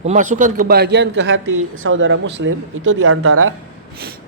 Memasukkan kebahagiaan ke hati saudara muslim itu diantara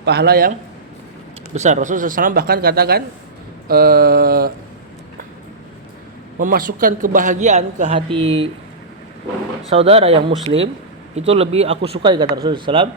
pahala yang besar. Rasulullah SAW bahkan katakan memasukkan kebahagiaan ke hati saudara yang muslim itu lebih aku sukai, kata Rasulullah SAW,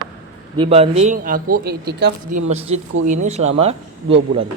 dibanding aku iktikaf di masjidku ini selama 2 bulan.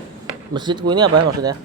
Masjidku ini apa maksudnya?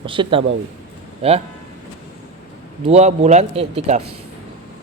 Masjid Nabawi. Ya. 2 bulan iktikaf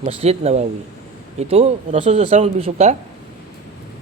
Masjid Nabawi. Itu Rasulullah SAW lebih suka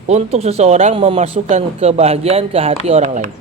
untuk seseorang memasukkan kebahagiaan ke hati orang lain.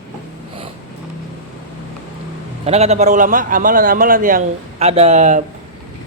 Karena kata para ulama, amalan-amalan yang ada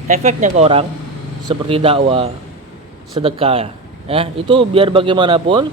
efeknya ke orang seperti dakwah, sedekah, ya, itu biar bagaimanapun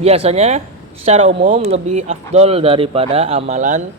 biasanya secara umum lebih afdol daripada amalan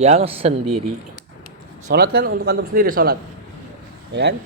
yang sendiri. Salat kan untuk antum sendiri salat. Ya kan?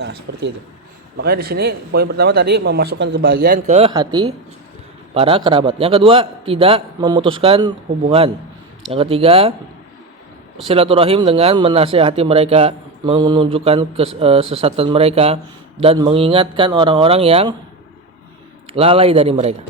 Nah, seperti itu. Makanya di sini poin pertama tadi memasukkan kebahagiaan ke hati para kerabat. Yang kedua, tidak memutuskan hubungan. Yang ketiga, silaturahim dengan menasihati mereka, menunjukkan kesesatan mereka dan mengingatkan orang-orang yang lalai dari mereka.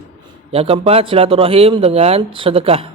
Yang keempat, silaturahim dengan sedekah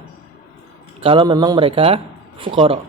kalau memang mereka fuqara.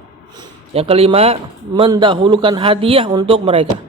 Yang kelima, mendahulukan hadiah untuk mereka.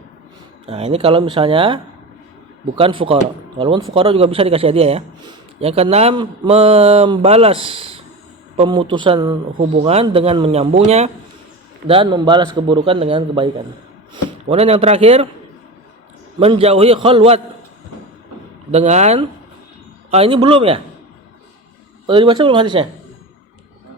Nah, ini kalau misalnya bukan fuqara. Walaupun fuqara juga bisa dikasih hadiah ya. Yang keenam, membalas pemutusan hubungan dengan menyambungnya dan membalas keburukan dengan kebaikan. Kemudian yang terakhir, menjauhi khalwat dengan ini belum ya? Udah dibaca belum hadisnya?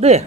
Udah ya?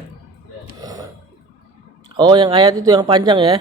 Oh, yang ayat itu yang panjang ya.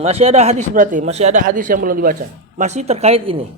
Masih ada hadis berarti, masih ada hadis yang belum dibaca. Masih terkait ini.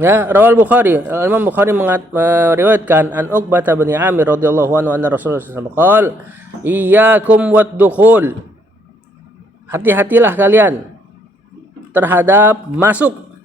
Ya, rawal Bukhari, Imam Bukhari meriwayatkan an Uqbah bin Amir radhiyallahu anhu anna Rasulullah sallallahu alaihi wasallam qala, "Iyyakum wad-dukhul." Hati-hatilah kalian terhadap masuk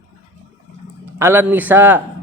ala nisa,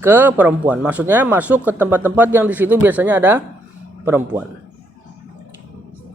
ke perempuan. Maksudnya masuk ke tempat-tempat yang di situ biasanya ada perempuan.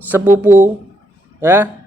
Sepupu, ya,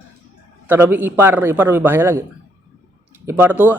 terlebih ipar lebih bahaya lagi. Ipar tuh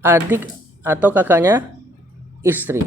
adik atau kakaknya istri.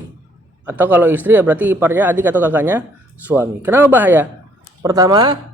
Atau kalau istri ya berarti iparnya adik atau kakaknya suami. Kenapa bahaya? Pertama,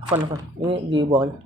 ini di bawahnya.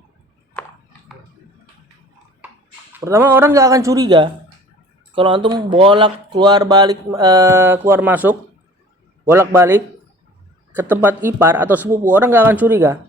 Pertama, orang nggak akan curiga kalau antum keluar masuk, bolak balik ke tempat ipar atau sepupu, orang nggak akan curiga.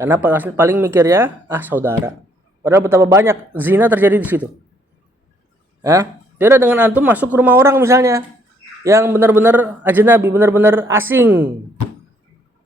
Karena paling mikirnya saudara. Padahal betapa banyak zina terjadi di situ. Ya, beda dengan antum masuk ke rumah orang misalnya yang benar-benar ajnabi, benar-benar asing.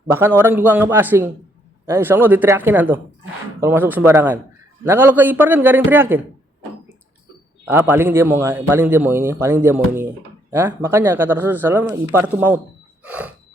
Bahkan orang juga anggap asing. Nah, insya Allah diteriakin antum kalau masuk sembarangan. Nah, kalau ke ipar kan garing teriakin. Paling dia mau ini. Ya, makanya kata Rasulullah SAW, ipar itu maut.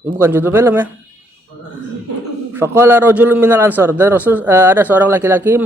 Ini bukan judul film ya. Faqala rajulun minal ansar, dan ada seorang laki-laki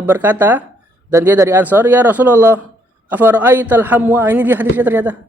berkata, dan dia dari Ansar, "Ya Rasulullah, afara'aital hamwa." Ini di hadisnya ternyata.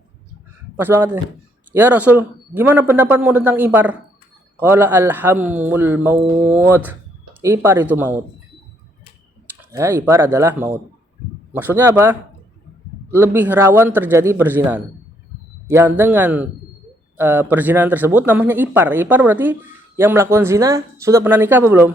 Pas banget ini. "Ya Rasul, gimana pendapatmu tentang ipar?" Qala alhammul maut. Ipar itu maut. Ya, ipar adalah maut. Maksudnya apa? Lebih rawan terjadi perzinahan. Yang dengan perzinahan tersebut namanya ipar. Ipar berarti yang melakukan zina sudah pernah nikah apa belum?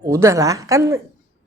Udahlah, kan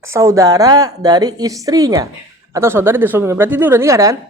saudara dari istrinya atau saudara dari suaminya. Berarti dia udah nikah kan?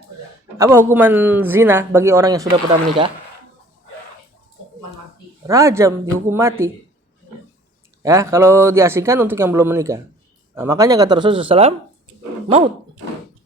Apa hukuman zina bagi orang yang sudah pernah menikah? Rajam, dihukum mati. Ya, kalau diasingkan untuk yang belum menikah. Nah, makanya kata Rasulullah SAW, maut.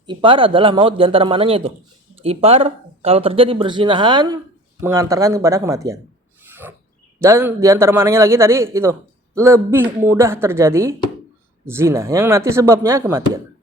Ipar adalah maut, di antara mananya itu. Ipar kalau terjadi berzinahan mengantarkan kepada kematian. Dan di antara mananya lagi tadi itu lebih mudah terjadi zina yang nanti sebabnya kematian.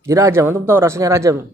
Dirajam, antum tahu rasanya rajam?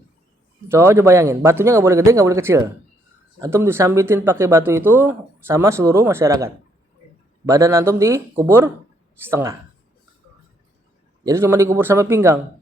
Coba bayangin, batunya nggak boleh gede, nggak boleh kecil. Antum disambitin pakai batu itu sama seluruh masyarakat. Badan antum dikubur setengah. Jadi cuma dikubur sampai pinggang.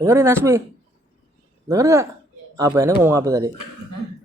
Dengerin Hasbi. Denger gak? Apa ini ngomong apa tadi?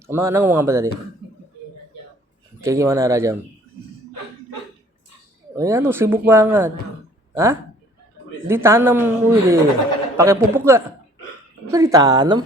Emang anda ngomong apa tadi? Kayak gimana rajam? Oh iya tuh sibuk banget. Hah? Ditanam, wih, pakai pupuk gak? Itu ditanam.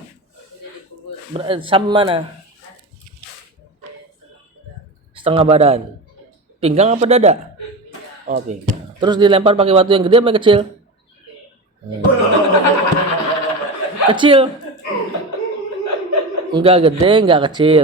Sampai mana? Setengah badan. Pinggang apa dada? Oh pinggang. Terus dilempar pakai batu yang gede apa kecil? Kecil. Enggak gede, enggak kecil.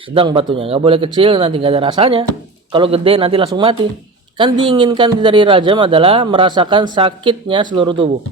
Sedang batunya, nggak boleh kecil nanti nggak ada rasanya. Kalau gede nanti langsung mati. Kan diinginkan dari rajam adalah merasakan sakitnya seluruh tubuh.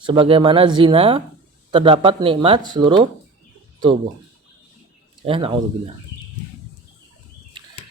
Sebagaimana zina terdapat nikmat seluruh tubuh. Na'udzubillah.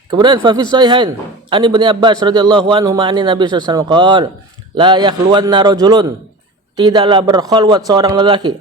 Kemudian fa fi sahihain an Ibnu Abbas radhiyallahu anhu ma'ani Nabi sallallahu alaihi wasallam qala la yakhluwanna rajulun, tidaklah berkhalwat seorang lelaki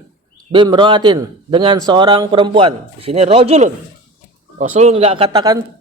bimra'atin, dengan seorang perempuan. Di sini rajulun. Rasul enggak katakan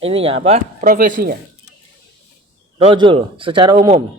ininya apa? Profesinya. Rajul secara umum.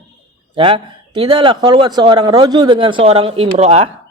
Ya, tidaklah khalwat seorang rajul dengan seorang imra'ah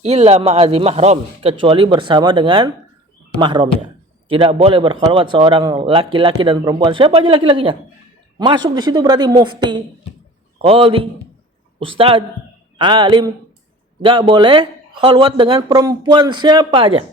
illa ma'adzi mahram, kecuali bersama dengan mahramnya. Tidak boleh berkhalwat seorang laki-laki dan perempuan, siapa aja laki-lakinya. Masuk di situ berarti mufti, qadhi, ustaz, alim. Enggak boleh khalwat dengan perempuan siapa aja.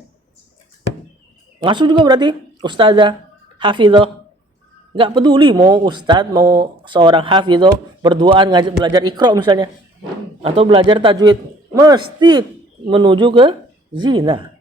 Masuk juga berarti ustazah, hafizah. Enggak peduli mau ustaz, mau seorang hafizah, berduaan belajar Iqra misalnya, atau belajar tajwid, mesti menuju ke zina.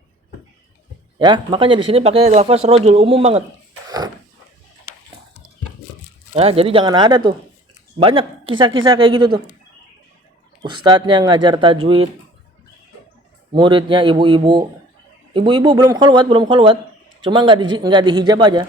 Ya, makanya di sini pakai lafaz rajul, umum banget. Ya, jadi jangan ada tuh. Banyak kisah-kisah kayak gitu tuh. Ustadznya ngajar tajwid, muridnya ibu-ibu. Ibu-ibu belum khalwat, cuma nggak dihijab aja.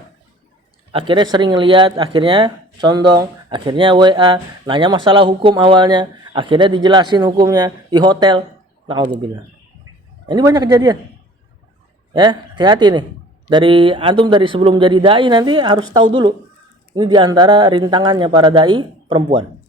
Akhirnya sering lihat, akhirnya condong, akhirnya WA, nanya masalah hukum awalnya, akhirnya dijelasin hukumnya di hotel. Na'udzubillah. Ini banyak kejadian. Ya, hati-hati nih. Dari sebelum jadi dai nanti harus tahu dulu. Ini diantara rintangannya para dai perempuan.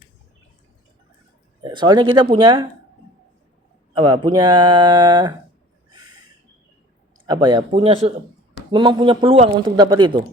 Soalnya kita memang punya peluang untuk dapat itu.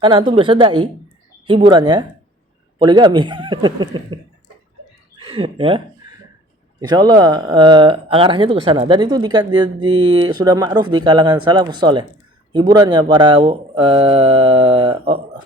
Kan antum biasa dai, hiburannya poligami. Ya. Insyaallah arahnya itu ke sana, dan itu sudah ma'ruf di kalangan salafus saleh. Hiburannya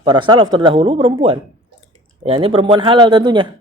para salaf terdahulu perempuan. Ya, ini perempuan halal tentunya.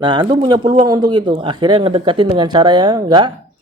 Nah, antum punya peluang untuk itu. Akhirnya ngedekatin dengan cara yang enggak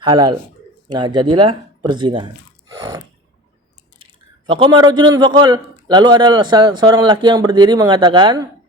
halal. Nah, jadilah perzinahan. Faqama rajulun faqal, lalu ada seorang laki yang berdiri mengatakan,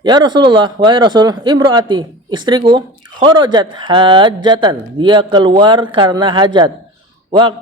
"Ya Rasulullah, wahai Rasul, imro'ati, istriku, kharajat hajatan, dia keluar karena hajat. Waktu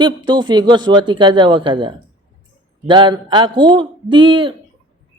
tibtu fi ghazwati kadza wa kadza. Dan aku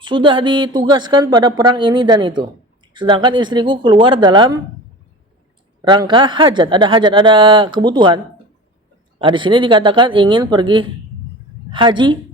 sudah ditugaskan pada perang ini dan itu. Sedangkan istriku keluar dalam rangka hajat, ada kebutuhan." Nah, di sini dikatakan ingin pergi haji.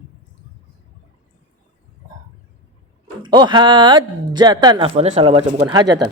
Oh, hajatan. Afwannya salah baca, bukan hajatan.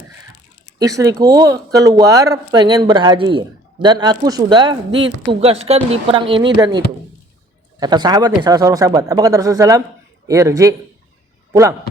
Istriku keluar pengen berhaji dan aku sudah ditugaskan di perang ini dan itu. Kata sahabat nih, salah seorang sahabat. Apa kata Rasulullah SAW? Irji, pulang.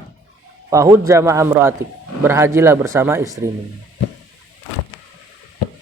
Fahujja ma'a imra'atik, berhajilah bersama istrimu.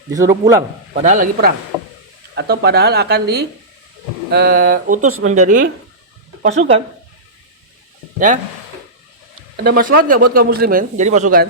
Disuruh pulang padahal lagi perang, atau padahal akan diutus menjadi pasukan. Ya. Ada masalah nggak buat kaum muslimin jadi pasukan?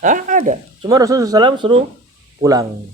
Ada. Cuma Rasulullah SAW suruh pulang.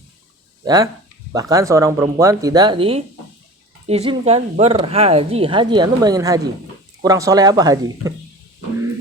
Ya. Bahkan seorang perempuan tidak diizinkan berhaji. Haji, anu bayangin haji. Kurang soleh apa haji?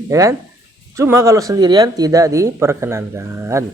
Ya kan? Cuma kalau sendirian tidak diperkenankan.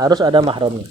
Harus ada mahramnya.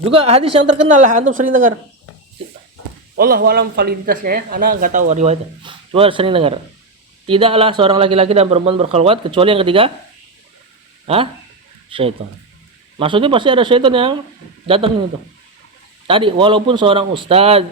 Juga hadis yang terkenal lah, antum sering dengar. Wallahu alam validitasnya ya, ana enggak tahu riwayatnya. Cuma sering dengar. Tidaklah seorang laki-laki dan perempuan berkhalwat kecuali yang ketiga syaitan. Maksudnya pasti ada syaitan yang datang itu. Tadi walaupun seorang ustaz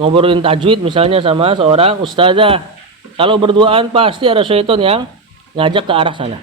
ngobrolin tajwid misalnya sama seorang ustazah, kalau berduaan pasti ada syaitan yang ngajak ke arah sana.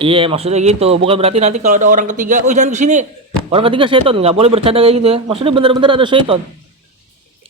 Iya, maksudnya gitu. Bukan berarti nanti kalau ada orang ketiga, oh jangan ke sini. Orang ketiga syaitan, nggak boleh bercanda kayak gitu ya. Maksudnya benar-benar ada syaitan.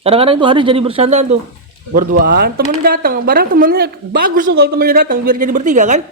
Kadang-kadang itu Haris jadi bercandaan tuh. Berduaan, temennya datang. Barang temennya bagus tuh kalau temennya datang biar jadi bertiga kan.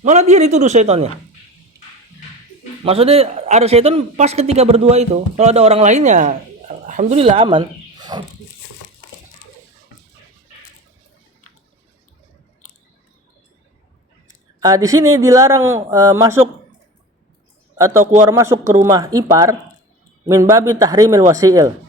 Malah dia dituduh syaitannya. Maksudnya ada syaitan pas ketika berdua itu. Kalau ada orang lainnya, alhamdulillah aman. Di sini dilarang masuk atau keluar masuk ke rumah ipar min babi tahrimil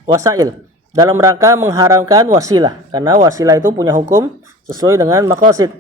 wasail dalam rangka mengharamkan wasilah, karena wasilah itu punya hukum sesuai dengan maqasid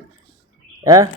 ya.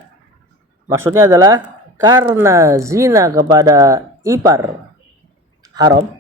Maksudnya adalah karena zina kepada ipar haram,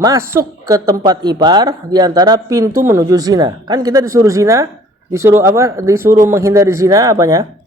masuk ke tempat ipar diantara pintu menuju zina. Kan kita disuruh zina, disuruh apa? Disuruh menghindari zina apanya?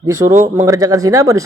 Disuruh mengerjakan zina apa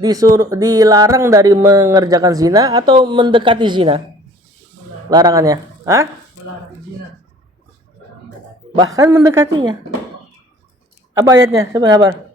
disuruh dilarang dari mengerjakan zina atau mendekati zina? Larangannya. Hah? Bahkan mendekatinya. Apa ayatnya? Siapa yang hafal?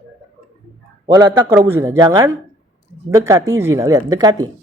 Wala taqrabu zina. Jangan dekati zina. Lihat, dekati.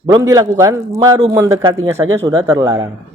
Belum dilakukan, baru mendekatinya saja sudah terlarang.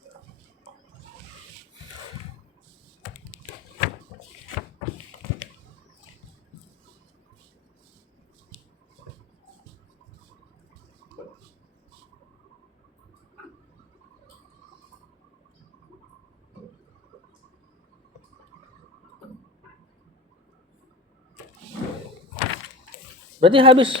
Berarti habis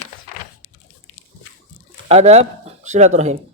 adab silaturahim.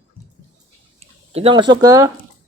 Kita masuk ke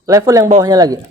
level yang bawahnya lagi.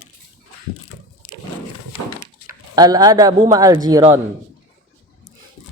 Al-adabu ma'al jiran.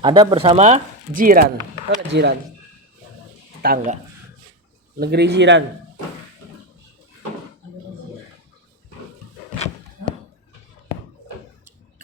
Adab bersama jiran. Mana jiran? Tangga. Negeri jiran.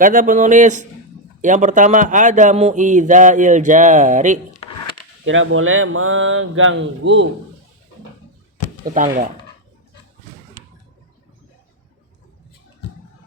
Kata penulis yang pertama, adamu idzail jari. Tidak boleh mengganggu tetangga.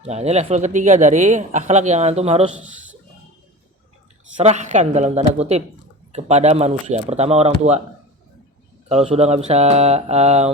Nah, ini level ketiga dari akhlak yang antum harus serahkan dalam tanda kutip kepada manusia. Pertama, orang tua. Kalau sudah nggak bisa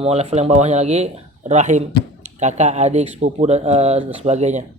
mau level yang bawahnya lagi, rahim, kakak, adik, sepupu dan sebagainya,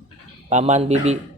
paman, bibi.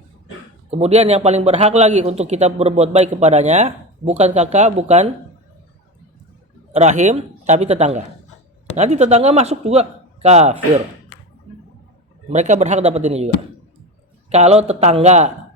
Kemudian yang paling berhak lagi untuk kita berbuat baik kepadanya bukan kakak, bukan rahim, tapi tetangga. Nanti tetangga masuk juga kafir. Mereka berhak dapat ini juga. Kalau tetangga,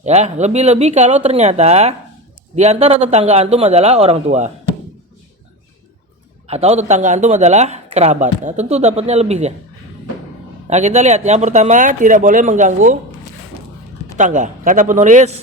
ya, lebih-lebih kalau ternyata di antara tetangga antum adalah orang tua atau tetangga antum adalah kerabat, nah, tentu dapatnya lebih dia. Nah, kita lihat yang pertama, tidak boleh mengganggu tetangga. Kata penulis,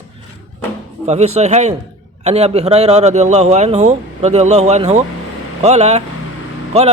fa fi sahihain ani Abi Hurairah radhiyallahu anhu qala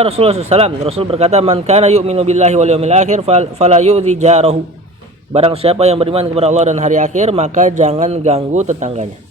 Rasulullah SAW, Rasul berkata, man kana yu'minu billahi wal yawmil akhir fala yu'dhi jarahu. Barang siapa yang beriman kepada Allah dan hari akhir, maka jangan ganggu tetangganya.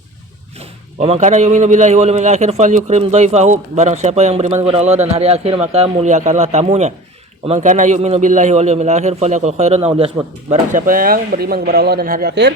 Wa man kana yu'minu billahi wal yawmil akhir falyukrim dhaifahu. Barang siapa yang beriman kepada Allah dan hari akhir, maka muliakanlah tamunya. Wa man kana yu'minu billahi wal yawmil akhir falyaqul khairan aw liyasmut. Barang siapa yang beriman kepada Allah dan hari akhir,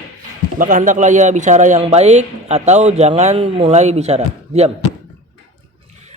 maka hendaklah ia bicara yang baik atau jangan mulai bicara, diam.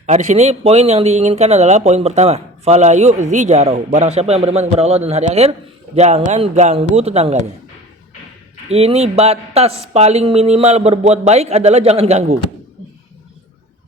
Di sini poin yang diinginkan adalah poin pertama, fala yu'zi jarahu. Barang siapa yang beriman kepada Allah dan hari akhir, jangan ganggu tetangganya. Ini batas paling minimal berbuat baik adalah jangan ganggu.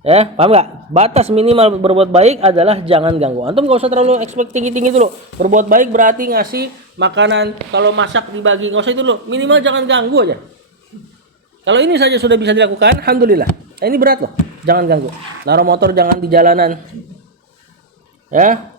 Ya, paham nggak? Batas minimal berbuat baik adalah jangan ganggu. Antum nggak usah terlalu expect tinggi-tinggi dulu. Berbuat baik berarti ngasih makanan, kalau masak dibagi, nggak usah itu dulu. Minimal jangan ganggu aja. Kalau ini saja sudah bisa dilakukan, alhamdulillah. Nah, ini berat loh, jangan ganggu. Naruh motor jangan di jalanan. Ya,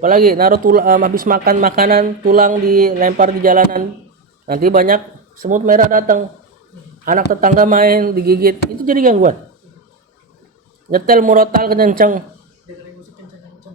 apalagi naruh habis makan makanan, tulang dilempar di jalanan. Nanti banyak semut merah datang. Anak tetangga main digigit, itu jadi gangguan. Nyetel murotal kenceng,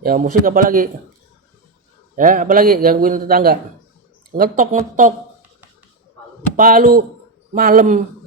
ya musik apalagi, ya apalagi gangguin tetangga, ngetok palu malam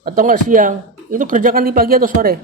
atau enggak siang, itu kerjakan di pagi atau sore,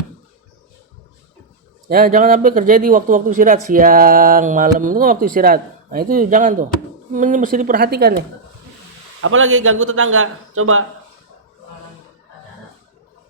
Ya, jangan sampai kerja di waktu-waktu istirahat, siang, malam itu kan waktu istirahat. Nah, itu jangan tuh. Ini mesti diperhatikan nih. Apalagi ganggu tetangga. Coba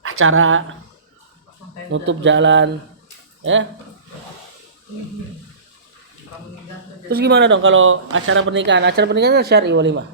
acara nutup jalan, ya. Terus gimana dong kalau acara pernikahan? Acara pernikahan kan syar'i walimah.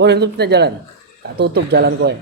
Boleh nutup jalan. Tak tutup jalan kowe.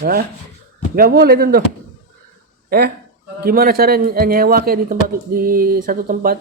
Hah? Nggak boleh tentu. Gimana cara nyewa kayak di satu tempat?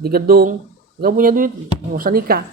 Di gedung. Nggak punya duit, nggak usah nikah.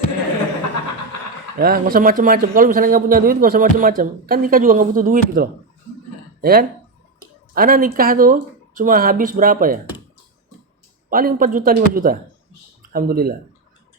Ya, nggak usah macam-macam. Kalau misalnya nggak punya duit, nggak usah macam-macam. Kan nikah juga nggak butuh duit gitu loh. Ya kan? Anak nikah tuh cuma habis berapa ya? Paling 4 juta 5 juta. Alhamdulillah.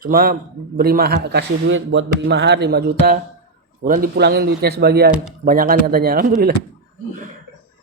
Cuma beli mahar, kasih duit buat beli mahar 5 juta. Kemudian dipulangin duitnya sebagian. Kebanyakan katanya. Alhamdulillah.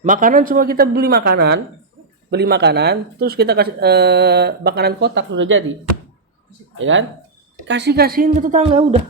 Makanan cuma kita beli makanan, terus kita kasih makanan kotak sudah jadi. Ya kan? Kasihin ke tetangga udah.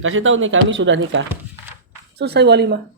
Kasih tahu nih kami sudah nikah. Selesai walimah.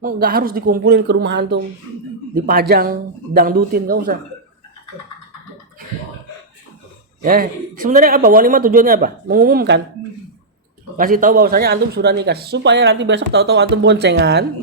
Nggak harus dikumpulin ke rumah antum, dipajang, dangdutin, nggak usah. Ya, sebenarnya apa walimah tujuannya apa? Mengumumkan, kasih tahu bahwasanya antum sudah nikah, supaya nanti besok tahu-tahu antum boncengan,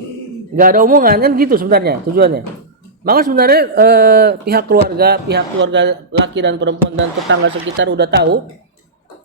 nggak ada omongan kan gitu sebenarnya tujuannya. Maka sebenarnya pihak keluarga laki dan perempuan dan tetangga sekitar udah tahu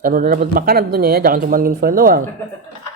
dan udah dapat makanan tentunya ya, jangan cuma nginfoin doang.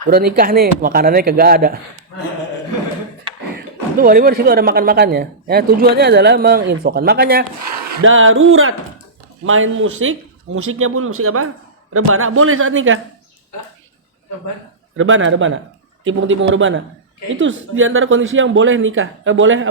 Udah nikah nih, makanannya kagak ada. Itu walimah di situ ada makan-makannya. Ya, tujuannya adalah menginfokan. Makanya darurat main musiknya pun musik apa? Rebana boleh saat nikah. Rebana. Tipung-tipung rebana. Itu di antara kondisi yang boleh nikah. Boleh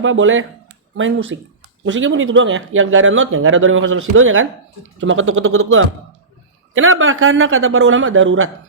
main musik. Musiknya pun itu doang ya, yang gak ada notnya, gak ada do re mi fa sol si do nya kan? Cuma ketuk-ketuk doang. Kenapa? Karena kata para ulama darurat.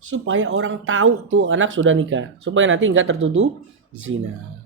Supaya orang tahu tuh anak sudah nikah, supaya nanti nggak tertuduh zina.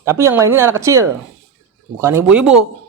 Tapi yang mainin anak kecil, bukan ibu-ibu.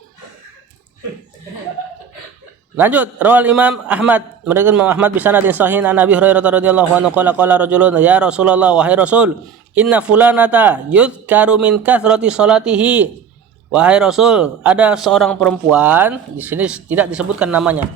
Lanjut, rawal Imam Ahmad, meriwayatkan Imam Ahmad bi sanadin sahih an Abi Hurairah radhiyallahu anhu qala rajulun ya Rasulullah wahai Rasul, inna fulanata yudhkaru min kathrati salatihi. Wahai Rasul, ada seorang perempuan, di sini tidak disebutkan namanya.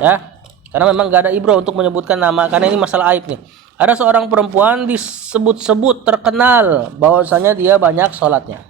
Ya. Karena memang enggak ada ibrah untuk menyebutkan nama karena ini masalah aib nih. Ada seorang perempuan disebut-sebut terkenal bahwasanya dia banyak sholatnya.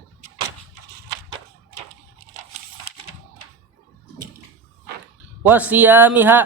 Wasiyamiha,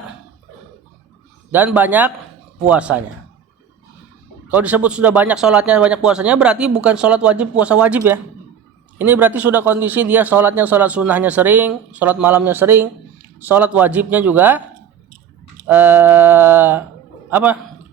dan banyak puasanya. Kalau disebut sudah banyak sholatnya, banyak puasanya, berarti bukan sholat wajib, puasa wajib ya. Ini berarti sudah kondisi dia sholat sunnahnya sering, sholat malamnya sering, sholat wajibnya juga,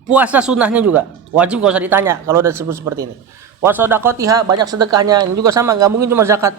puasa sunnahnya juga. Wajib gak usah ditanya kalau udah disebut seperti ini. Wasodaqotiha, banyak sedekahnya, ini juga sama, nggak mungkin cuma zakat.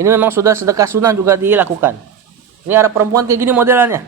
Ini memang sudah sedekah sunnah juga dilakukan. Ini ada perempuan kayak gini modelannya,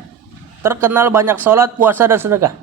terkenal banyak sholat, puasa dan sedekah.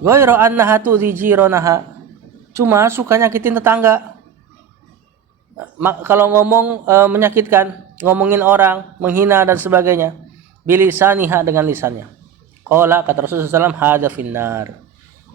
Ghairu annaha tu'dhi jironaha, cuma suka nyakitin tetangga. Kalau ngomong menyakitkan, ngomongin orang, menghina dan sebagainya, bilisaniha, dengan lisannya. Qala, kata Rasulullah SAW, hadza finnar,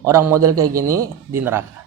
orang model kayak gini di neraka.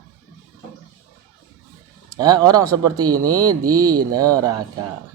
Ya, orang seperti ini di neraka.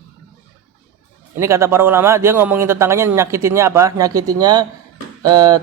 Ini kata para ulama, dia ngomongin tetangganya, nyakitinnya apa? Nyakitinnya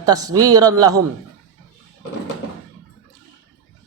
taswiran lahum,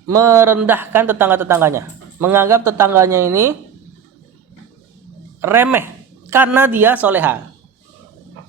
merendahkan tetangga-tetangganya, menganggap tetangganya ini remeh karena dia soleha.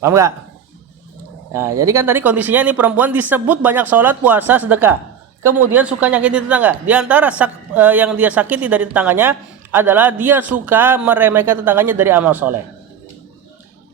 Paham gak? Nah, jadi kan tadi kondisinya ini perempuan disebut banyak sholat, puasa, sedekah, kemudian suka nyakitin tetangga. Di antara yang dia sakiti dari tetangganya adalah dia suka meremehkan tetangganya dari amal soleh.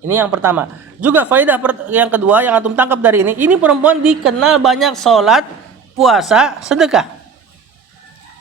Ini yang pertama. Juga faedah yang kedua yang antum tangkap dari ini perempuan dikenal banyak sholat, puasa, sedekah.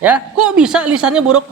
Ya, kok bisa lisannya buruk?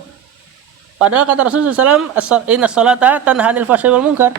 Padahal kata Rasulullah SAW, inna sholata tanha 'anil fahsya'i wal munkar.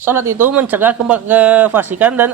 Salat itu mencegah kefasikan dan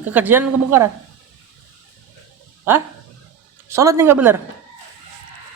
kekejian dan kemungkaran. Salatnya nggak benar.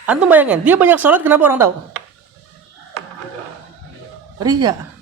Antum bayangin, dia banyak salat, kenapa orang tahu? Ria.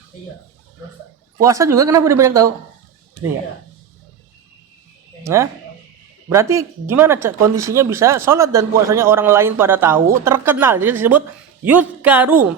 Puasa juga kenapa dia banyak tahu? Ria. Nah, Berarti gimana kondisinya bisa sholat dan puasanya orang lain pada tahu, terkenal. Jadi disebut yudkaru,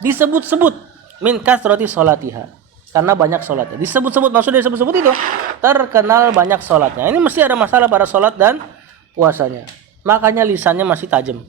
disebut-sebut min kasrati sholatiha, karena banyak sholatnya. Disebut-sebut, maksudnya disebut-sebut itu terkenal banyak sholatnya. Ini mesti ada masalah pada sholat dan puasanya. Makanya lisannya masih tajam.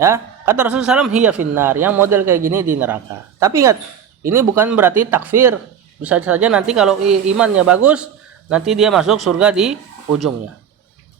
Ya, kata Rasulullah SAW, hiya finnar, yang model kayak gini di neraka. Tapi ingat, ini bukan berarti takfir. Bisa saja nanti kalau imannya bagus, nanti dia masuk surga di ujungnya.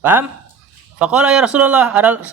Paham? Faqala ya Rasulullah, ada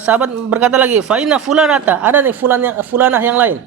sahabat berkata lagi, fa inna fulanata, ada nih fulanah yang lain.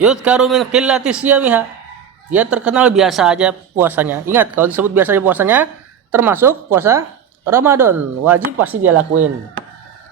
Yudkaru min qillati siyamiha. Dia terkenal biasa aja puasanya. Ingat, kalau disebut biasa aja puasanya, termasuk puasa Ramadan, wajib pasti dia lakuin.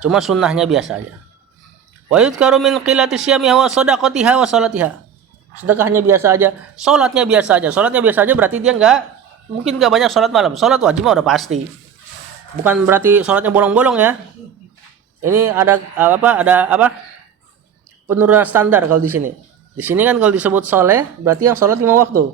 Cuma sunnahnya biasa aja. Wa yudkaru min qillati siyamiha wa shadaqatiha wa salatiha. Sedekahnya biasa aja, salatnya biasa aja. Salatnya biasa aja berarti dia mungkin enggak banyak salat malam. Salat wajib mah udah pasti. Bukan berarti sholatnya bolong-bolong ya. Ini ada apa? Penurunan standar kalau di sini. Di sini kan kalau disebut soleh berarti yang sholat 5 waktu.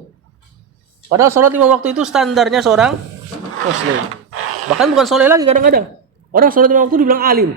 Padahal sholat 5 waktu itu standarnya seorang muslim. Bahkan bukan soleh lagi kadang-kadang. Orang sholat 5 waktu dibilang alim.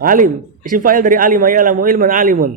Alim. Isim fa'il dari alim, ya'lamu ilman alimun.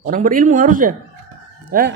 Orang berilmu harusnya.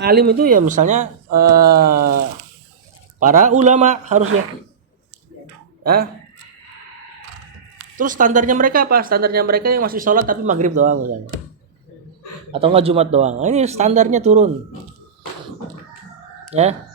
Alim itu ya misalnya para ulama harusnya. Terus standarnya mereka apa? Standarnya mereka yang masih sholat tapi maghrib doang misalnya, atau enggak Jumat doang. Ini standarnya turun. Ya,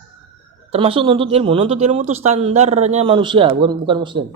termasuk nuntut ilmu. Nuntut ilmu itu standarnya manusia, bukan muslim.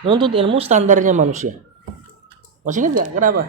Nuntut ilmu standarnya manusia. Masih ingat nggak? Kenapa?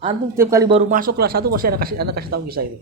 Antum tiap kali baru masuk kelas 1 pasti anak kasih tahu kisah itu.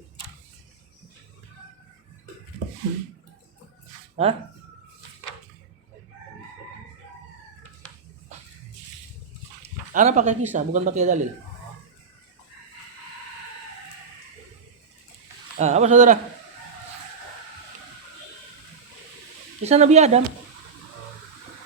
Anak pakai kisah, bukan pakai dalil. Apa saudara? Kisah Nabi Adam.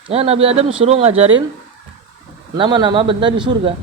Ya, Nabi Adam suruh ngajarin nama-nama benda di surga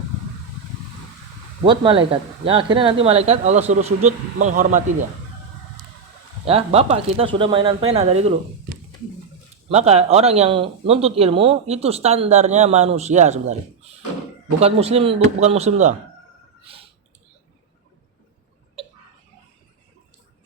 buat malaikat. Yang akhirnya nanti malaikat Allah suruh sujud menghormatinya. Ya, bapak kita sudah mainan pena dari dulu. Maka orang yang nuntut ilmu itu standarnya manusia sebenarnya. Bukan muslim doang.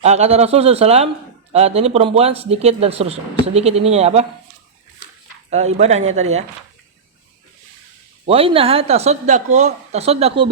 Kata Rasulullah SAW, ini perempuan sedikit ininya apa? Ibadahnya tadi ya. Wa innaha tasaddaqu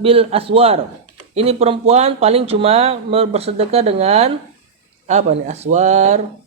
bil aswar. Ini perempuan paling cuma bersedekah dengan apa nih? Aswar.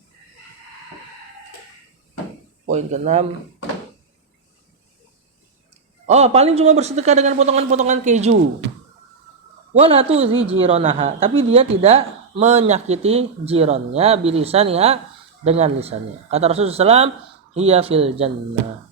Poin ke-6. Paling cuma bersedekah dengan potongan-potongan keju. Wala tuzi jironaha, tapi dia tidak menyakiti jironnya bilisaniha, dengan lisannya. Kata Rasulullah SAW, hiya fil jannah.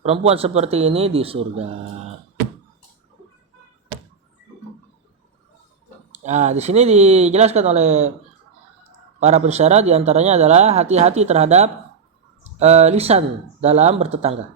Perempuan seperti ini di surga. Di sini dijelaskan oleh para pensyarah, di antaranya adalah hati-hati terhadap lisan dalam bertetangga.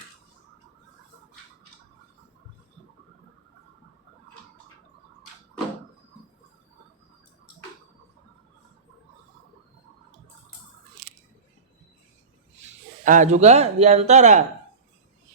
Juga di antara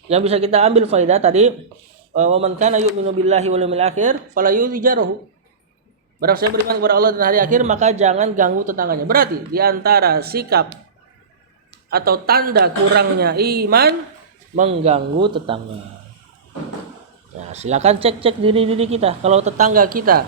yang bisa kita ambil faidah tadi, wa man kana yu'minu billahi wal yawmil akhir fala yu'dhi jarahu. Barang siapa beriman kepada Allah dan hari akhir, maka jangan ganggu tetangganya. Berarti di antara sikap atau tanda kurangnya iman mengganggu tetangga. Ya, silakan cek diri kita. Kalau tetangga kita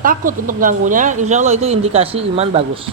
takut untuk ganggunya, insya Allah itu indikasi iman bagus.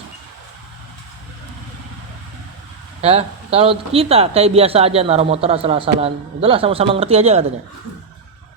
Ya, kalau kita kayak biasa aja naruh motor asal-asalan, udahlah sama-sama ngerti aja katanya.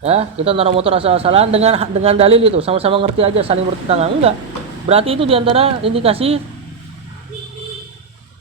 Ya, kita naruh motor asal-asalan dengan dalil itu, sama-sama ngerti aja, saling bertetangga. Enggak. Berarti itu diantara indikasi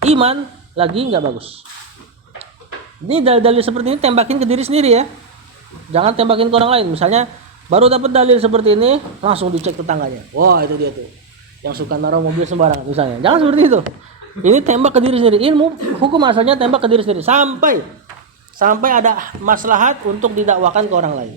iman lagi enggak bagus. Ini dalil seperti ini tembakin ke diri sendiri ya. Jangan tembakin ke orang lain. Misalnya baru dapat dalil seperti ini, langsung dicek tetangganya. Wah, itu dia tuh. Yang suka naruh mobil sembarang misalnya. Jangan seperti itu. Ini tembak ke diri sendiri. Ilmu hukum asalnya tembak ke diri sendiri sampai ada maslahat untuk didakwakan ke orang lain.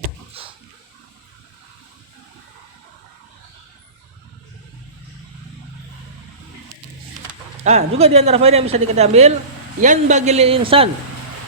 Juga di antara faedah yang bisa diambil, yan bagil insan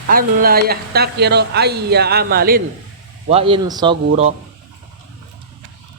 an la yahtaqiru ayya amalin wa in sagura.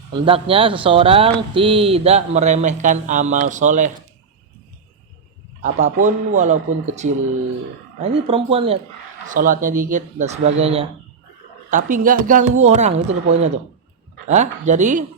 Hendaknya seseorang tidak meremehkan amal soleh apapun walaupun kecil. Nah ini perempuan lihat, sholatnya dikit dan sebagainya, tapi nggak ganggu orang, itu poinnya tuh. Jadi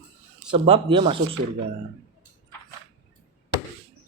sebab dia masuk surga.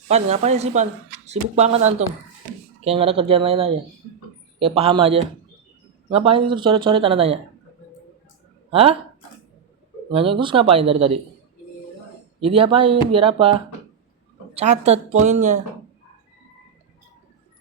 Pan ngapain sih Pan? Sibuk banget antum, kayak nggak ada kerjaan lain aja, kayak paham aja. Ngapain itu coret-coret tanda tanya? Nggak, terus ngapain dari tadi? Jadi apain? Biar apa? Catat poinnya.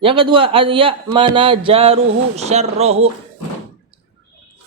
Yang kedua, ya mana jaruhu syarrohu.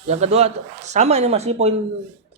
Yang kedua sama, ini masih poin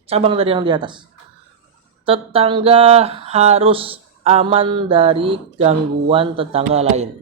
cabang dari yang di atas. Tetangga harus aman dari gangguan tetangga lain.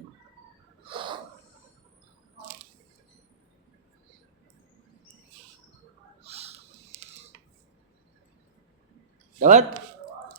Dapat?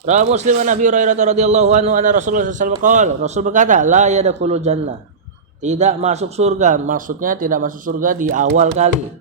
Rawi Muslim an Abi Hurairah radhiyallahu anhu anna Rasulullah sallallahu alaihi wasallam Rasul berkata, la yadkhulul jannah. Tidak masuk surga, maksudnya tidak masuk surga di awal kali.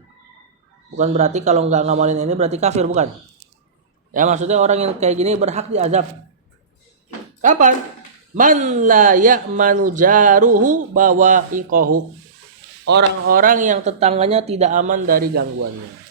Bukan berarti kalau enggak ngamalin ini berarti kafir, bukan. Ya maksudnya orang yang kayak gini berhak diazab. Kapan? Man la ya'manu jaruhu bawa'iqahu. Orang-orang yang tetangganya tidak aman dari gangguannya.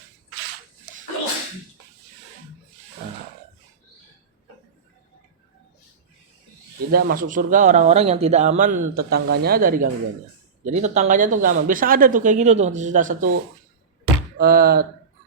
Tidak masuk surga orang-orang yang tidak aman tetangganya dari gangguannya. Jadi tetangganya tuh gak aman. Bisa ada tuh kayak gitu tuh di satu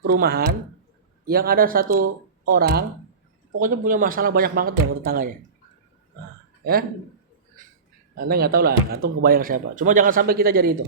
perumahan yang ada satu orang pokoknya punya masalah banyak banget ya tetangganya. Ya, Anda nggak tahu lah, antum kebayang siapa. Cuma jangan sampai kita jadi itu.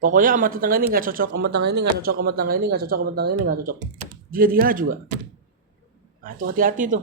Pokoknya sama tetangga ini nggak cocok, sama tetangga ini nggak cocok, sama tetangga ini nggak cocok, sama tetangga ini nggak cocok. Dia juga. Nah itu hati-hati tuh.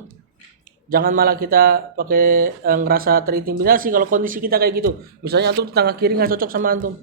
Jangan malah kita pakai ngerasa terintimidasi kalau kondisi kita kayak gitu. Misalnya antum tetangga kiri nggak cocok sama antum,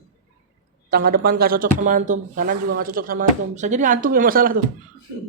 tetangga depan nggak cocok sama antum, kanan juga nggak cocok sama antum. Bisa jadi antum yang masalah tuh.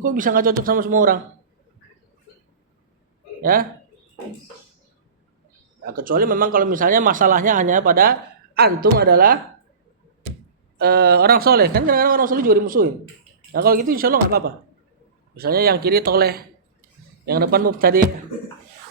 Kok bisa nggak cocok sama semua orang? Ya. Nah, kecuali memang kalau misalnya masalahnya hanya pada antum adalah orang soleh, kan kadang-kadang orang soleh juga dimusuhin. Nah kalau gitu insya Allah nggak apa-apa. Misalnya yang kiri toleh, yang depan mubtadi,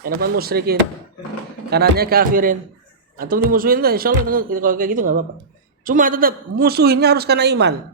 yang depan musyrikin, kanannya kafirin, antum dimusuhin tuh insya Allah kalau kayak gitu nggak apa-apa. Cuma tetap musuhinnya harus karena iman.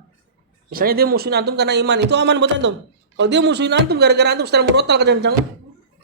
Misalnya dia musuhin antum karena iman, itu aman buat antum. Kalau dia musuhin antum gara-gara antum sedang berotal kencang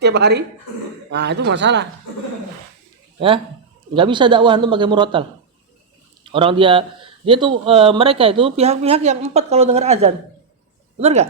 tiap hari, nah itu masalah. Ya, nggak bisa dakwah antum pakai murotal. Orang dia tuh mereka itu pihak-pihak yang 4 kalau dengar azan, bener nggak?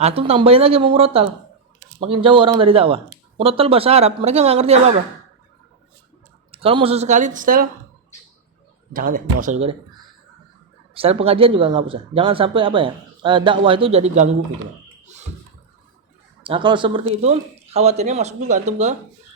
Antum tambahin lagi mau murotal, makin jauh orang dari dakwah. Murotal bahasa Arab, mereka nggak ngerti apa-apa. Kalau musuh sekali style, jangan deh, nggak usah juga deh. Style pengajian juga nggak usah. Jangan sampai dakwah itu jadi ganggu gitu. Nah kalau seperti itu, khawatirnya masuk juga antum ke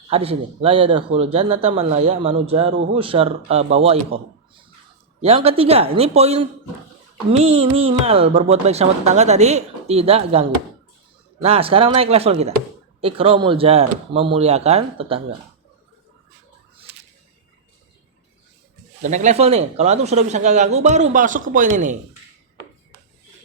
hadis ini. La yadkhulul jannata man la ya'manu jaruhu bawa'iqahu. Yang ketiga, ini poin minimal berbuat baik sama tetangga tadi, tidak ganggu. Nah, sekarang naik level kita. Ikramul jar, memuliakan tetangga. Dan naik level nih. Kalau antum sudah bisa enggak ganggu, baru masuk ke poin ini.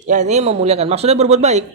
Ya, ini memuliakan. Maksudnya berbuat baik.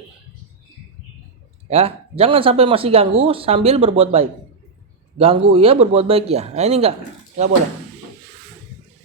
Ya, jangan sampai masih ganggu sambil berbuat baik. Ganggu ya, berbuat baik ya. Nah, ini enggak boleh.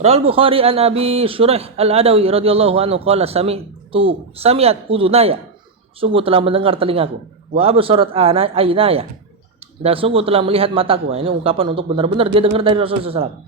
Rawal Bukhari an Abi Shuraih Al-Adawi radhiyallahu anhu qala sami'at udunaya. Sungguh telah mendengar telingaku. Wa absarat aynaya. Dan sungguh telah melihat mataku. Nah, ini ungkapan untuk benar-benar dia dengar dari Rasulullah SAW.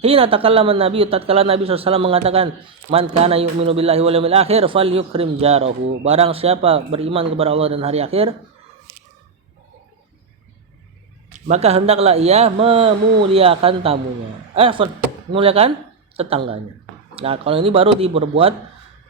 Hina takallama Nabi, tatkala Nabi SAW mengatakan, man kana yu'minu billahi wal yawmil akhir falyukrim jarahu. Barang siapa beriman kepada Allah dan hari akhir, maka hendaklah ia memuliakan tamunya. Memuliakan tetangganya. Nah, kalau ini baru diberbuat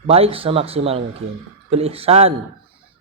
baik semaksimal mungkin. Bil ihsan,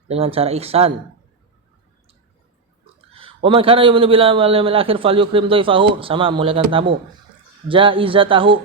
dengan cara ihsan. Wa man kana yu'minu billahi wal yawmil akhir falyukrim dhaifahu, sama memuliakan tamu. Jaizatahu,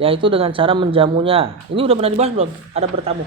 yaitu dengan cara menjamunya. Ini udah pernah dibahas belum? Ada bertamu.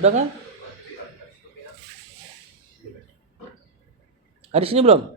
Udah kan? Hadis ini belum?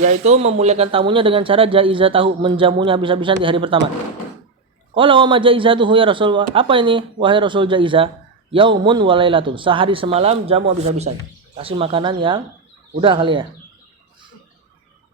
yaitu memuliakan tamunya dengan cara jaizatahu, menjamunya habis-habisan di hari pertama. Qala wa ma jaizatuhu ya Rasul, apa ini wahai Rasul jaizah? Yaumun wa lailatun, sehari semalam jamu habis-habisan. Kasih makanan yang udah kali ya.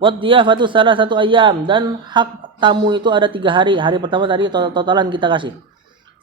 Wad diyafatu salah satu ayam, dan hak tamu itu ada 3 hari. Hari pertama tadi totalan kita kasih.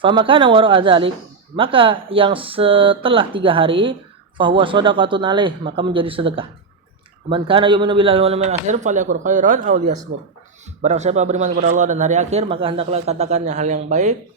Famakana wara adzalik, maka yang setelah 3 hari fahuwa shadaqatun alaih, maka menjadi sedekah. Man kana yu'minu billahi wal yawmil akhir falyakul khairan aw liyasmut. Barang siapa beriman kepada Allah dan hari akhir, maka hendaklah katakan hal yang baik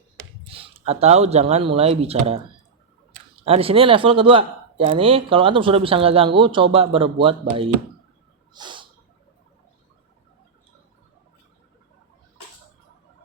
atau jangan mulai bicara. Nah, di sini level kedua, yakni kalau antum sudah bisa nggak ganggu, coba berbuat baik.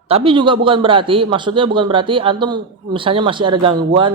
Tapi juga maksudnya bukan berarti antum misalnya masih ada gangguan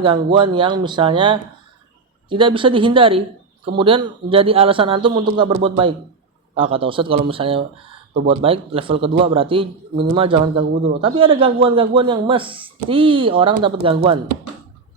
yang misalnya tidak bisa dihindari, kemudian jadi alasan antum untuk nggak berbuat baik. Kata Ustadz, kalau misalnya berbuat baik level kedua berarti minimal jangan ganggu dulu. Tapi ada gangguan-gangguan yang mesti orang dapat gangguan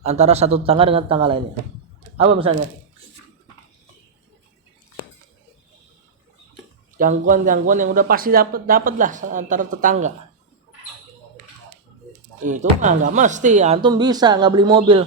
antara satu tetangga dengan tetangga lainnya. Apa misalnya? Gangguan-gangguan yang udah pasti dapat lah antara tetangga. Itu mah nggak mesti. Antum bisa nggak beli mobil,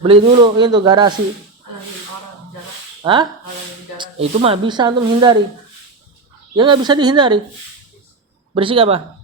beli dulu itu garasi. Hah? Itu mah bisa antum hindari. Ya nggak bisa dihindari. Berisik apa?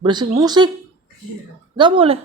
Berisik musik. Nggak boleh.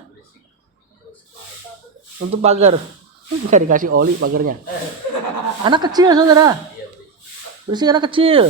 Untuk pagar, nggak dikasih oli pagarnya. Anak kecil saudara, berisik anak kecil,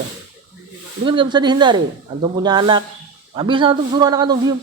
itu kan nggak bisa dihindari. Antum punya anak, nggak bisa antum suruh anak antum diem.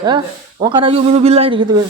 Ya, karena yu'minu billahi gitu kan.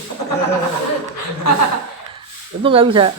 Itu nggak bisa.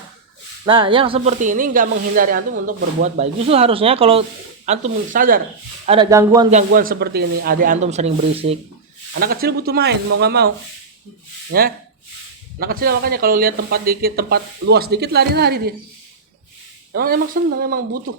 Nah, yang seperti ini nggak menghindari antum untuk berbuat baik. Justru harusnya kalau antum sadar ada gangguan-gangguan seperti ini, adik antum sering berisik, anak kecil butuh main mau nggak mau, ya. Anak kecil makanya kalau lihat tempat luas dikit lari-lari dia. Emang senang, emang butuh.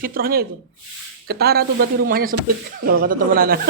Fitrahnya itu. Ketara tuh berarti rumahnya sempit kalau kata teman anak.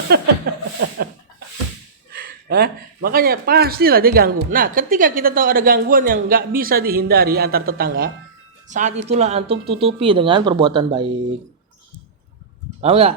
Makanya pastilah dia ganggu. Nah, ketika kita tahu ada gangguan yang nggak bisa dihindari antar tetangga, saat itulah antum tutupi dengan perbuatan baik. Paham nggak?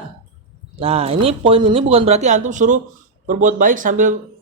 Nah, poin ini bukan berarti antum suruh berbuat baik sambil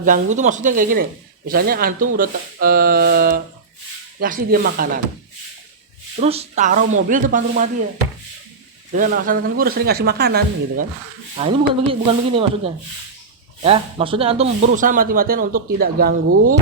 ganggu, itu maksudnya kayak gini. Misalnya antum udah ngasih dia makanan, terus taruh mobil depan rumah dia dengan alasan kan gue udah sering ngasih makanan gitu kan. Nah, ini bukan begini maksudnya. Ya, maksudnya antum berusaha mati-matian untuk tidak ganggu.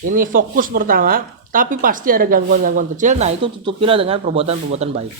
Ini fokus pertama, tapi pasti ada gangguan-gangguan kecil. Nah, itu tutupilah dengan perbuatan-perbuatan baik.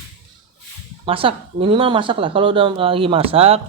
Masak, minimal masak lah. Kalau udah lagi masak,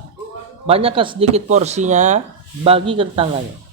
banyakkan sedikit porsinya, bagi ke tetangganya.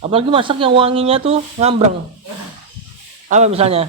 Apalagi masak yang wanginya tuh ngambreng. Apa misalnya?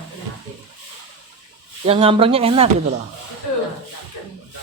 Yang ngambrengnya enak gitu loh.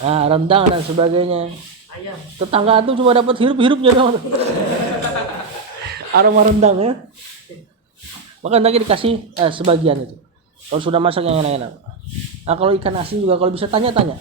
Nah, rendang dan sebagainya. Tetangga tuh cuma dapat hirup-hirupnya doang. Aroma rendang ya. Maka nanti dikasih sebagian itu. Kalau sudah masak yang enak-enak. Nah, kalau ikan asin juga kalau bisa tanya-tanya.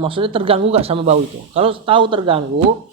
Maksudnya terganggu gak sama bau itu? Kalau tahu terganggu,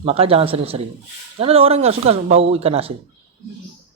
maka jangan sering-sering. Karena ada orang nggak suka bau ikan asin.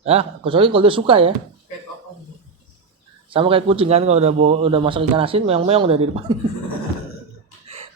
Ya, kecuali kalau dia suka ya. Sama kayak kucing kan, kalau udah masak ikan asin, meong-meong udah di depan.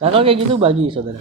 Nah, kalau kayak gitu bagi saudara.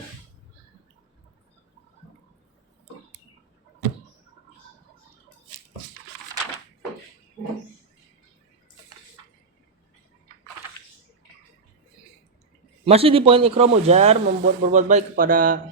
Masih di poin ikram ujar, berbuat baik kepada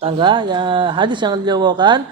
tangga. Ya, hadis yang dibawakan,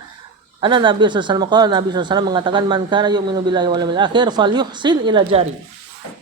Nabi SAW mengatakan, man kana yu'minu billahi wal yawmil akhir falyuhsin ila jari.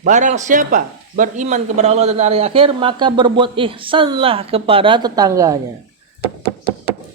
Barang siapa beriman kepada Allah dan hari akhir, maka berbuat ihsanlah kepada tetangganya.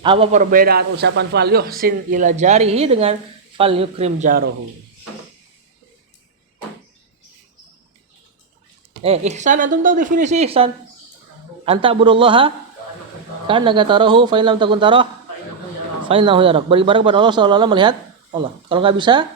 Apa perbedaan ucapan falyuhsin ila jarihi dengan falyukrim jarohu? Ihsan, antum tahu definisi ihsan? Anta abudullaha kana tarahu fa in lam takun tarah fa innahu yarak. Beribadah kepada Allah seolah-olah melihat Allah. Kalau nggak bisa,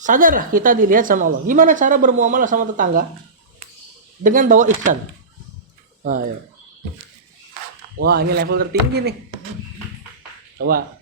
sadarlah kita dilihat sama Allah. Gimana cara bermuamalah sama tetangga? Dengan bawa ihsan. Ayo. Wah, ini level tertinggi nih. Coba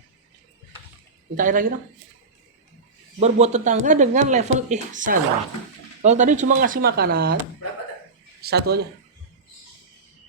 minta air lagi dong. Berbuat tetangga dengan level ihsan. Kalau tadi cuma ngasih makanan, Satu aja.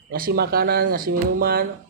Ngasih makanan, ngasih minuman,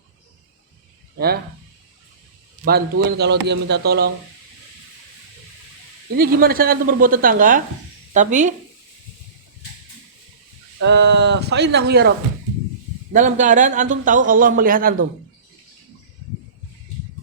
ya. Bantuin kalau dia minta tolong. Ini gimana cara antum berbuat tetangga? Tapi fa'innahu yarak. Dalam keadaan antum tahu Allah melihat antum.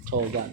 Coba.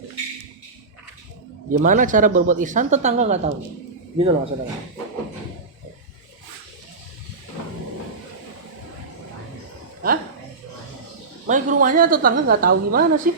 Gimana cara berbuat ihsan tetangga nggak tahu. Gitu loh maksudnya. Hah? Main ke rumahnya tetangga nggak tahu gimana sih?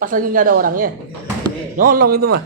Pas lagi nggak ada orangnya. Nolong itu mah.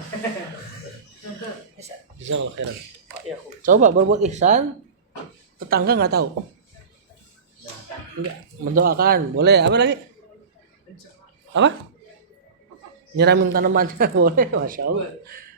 Jazakallahu khairan. Coba berbuat ihsan tetangga nggak tahu. Enggak, mendoakan boleh. Apa lagi? Apa? Nyiramin tanamannya boleh, masya Allah.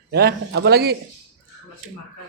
Ya, apa lagi? Masih makan.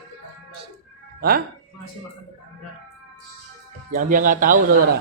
Hah? Masih makan tetangga. Yang dia nggak tahu, saudara.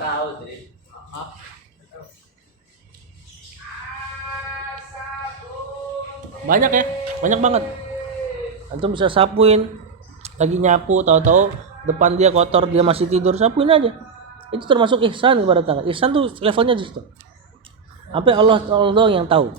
Banyak ya, banyak banget. Antum bisa sapuin, lagi nyapu, tahu-tahu depan dia kotor, dia masih tidur, sapuin aja. Itu termasuk ihsan kepada tetangga. Ihsan tuh levelnya di situ. Sampai Allah doang yang tahu.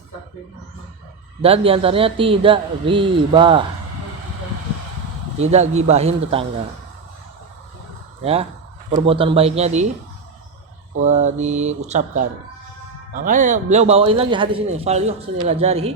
Dan diantaranya tidak ghibah, tidak gibahin tetangga. Ya, perbuatan baiknya diucapkan. Makanya beliau bawain lagi hadis ini, fal yuhsin ila jarihi,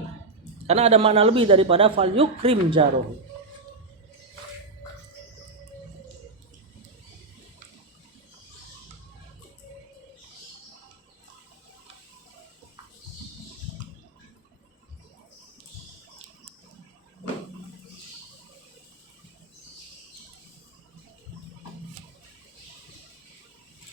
karena ada makna lebih daripada fal yukrim jaruhu.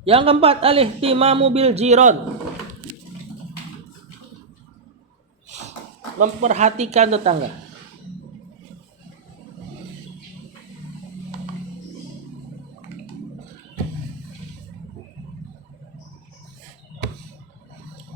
Yang keempat, al-ihtimamu bil jiran. Memperhatikan tetangga.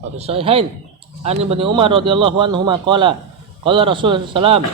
Fi sahihain an Ibnu Umar radhiyallahu anhu qala Rasulullah sallallahu alaihi wasallam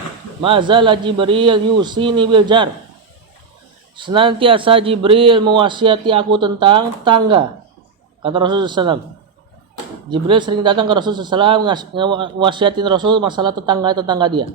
ma zala Jibril yusini bil jar. Senantiasa Jibril mewasiati aku tentang tangga. Kata Rasulullah SAW. Jibril sering datang ke Rasulullah SAW ngewasiatin Rasul masalah tetangga dia.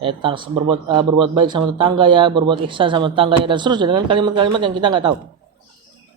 Tentang berbuat baik sama tetangga ya, berbuat ihsan sama tetangga ya, dan seterusnya dengan kalimat-kalimat yang kita nggak tahu.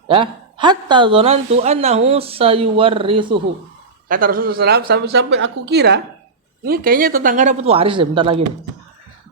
Ya, hatta dzanantu annahu sayuwarrithuhu. Kata Rasulullah SAW, sampai aku kira ini kayaknya tetangga dapat waris deh bentar lagi nih.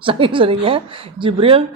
Saking seringnya Jibril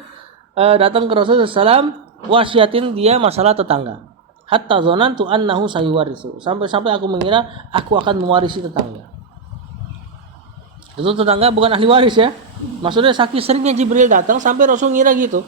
datang ke Rasulullah SAW wasiatin dia masalah tetangga. Hatta dzanantu annahu sayuwarithu. Sampai aku mengira aku akan mewarisi tetangga. Itu tetangga bukan ahli waris ya. Maksudnya saking seringnya Jibril datang sampai Rasul ngira gitu.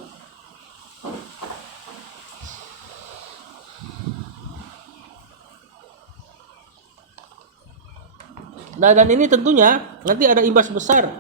Nah, dan ini tentunya nanti ada imbas besar.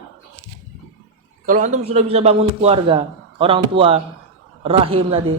Kalau antum sudah bisa bangun keluarga, orang tua, rahim tadi,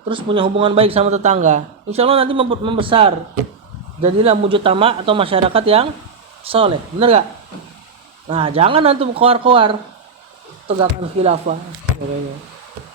terus punya hubungan baik sama tetangga, insya Allah nanti membesar. Jadilah mujtama atau masyarakat yang soleh, bener gak? Nah, jangan antum koar-koar, tegakkan khilafah,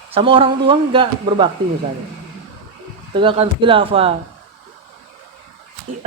sama orang tua enggak berbakti misalnya, tegakkan khilafah,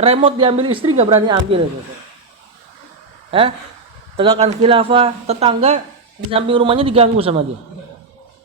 remote diambil istri nggak berani ambil gitu. Tegakkan khilafah, tetangga di samping rumahnya diganggu sama dia,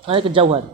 nah kejauhan.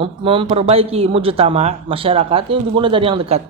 Memperbaiki mujtama, masyarakat ini dimulai dari yang dekat,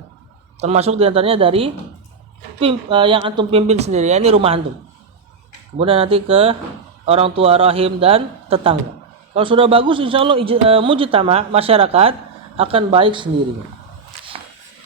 termasuk diantaranya dari yang antum pimpin sendiri, ini rumah antum, kemudian nanti ke orang tua, rahim, dan tetangga. Kalau sudah bagus, insya Allah mujtama, masyarakat akan baik sendirinya.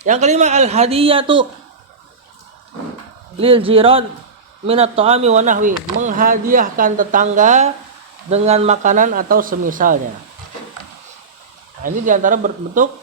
Yang kelima, al-hadiyatu lil jiran minat ta'ami wa nahwi, menghadiahkan tetangga dengan makanan atau semisalnya. Nah, ini diantara bentuk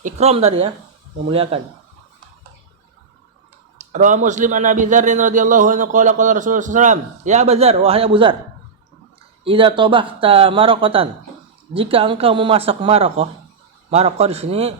ikram tadi ya, memuliakan. Rawi Muslim an Abi Dzar radhiyallahu anhu qala Rasulullah SAW, ya Abu Dzar, wahai Abu Dzar, idza tabahta maraqatan, jika engkau memasak maraqah di sini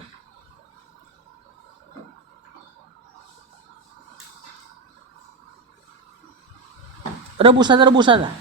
rebusan lah.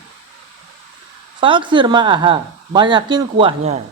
Faksir ma'aha, banyakin kuahnya.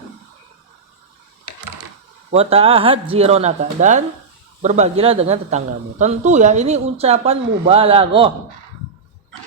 Wa ta'ahad jironaka, dan berbagilah dengan tetanggamu. Tentu ya, ini ucapan mubalaghah.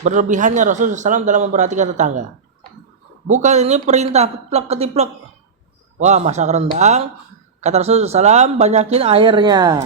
Berlebihannya Rasulullah SAW dalam memperhatikan tetangga. Bukan ini perintah plek ketiplek. Wah, masak rendang, kata Rasulullah SAW, banyakin airnya.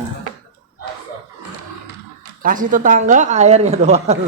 Kasih tetangga airnya doang.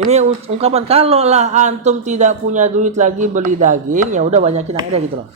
Ini ungkapan kalau lah antum tidak punya duit lagi beli daging, ya udah banyakin airnya gitu loh.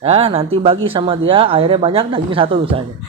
Ya, nanti bagi sama dia airnya banyak, daging satu misalnya.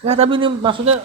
Nah, tapi ini maksudnya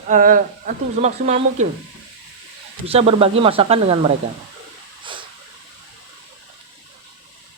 antum semaksimal mungkin bisa berbagi masakan dengan mereka.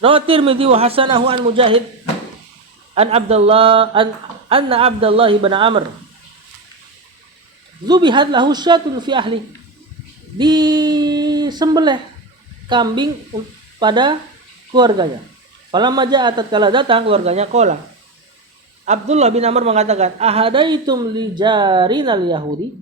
Rawat Tirmidzi wa hasanahu an Mujahid an anna Abdullah bin Amr zubihat lahu syatun fi ahli. Disembelih kambing pada keluarganya. Falamma ja'at, tatkala datang keluarganya, qala Abdullah bin Amr mengatakan, ahadaitum li jarinal yahudi?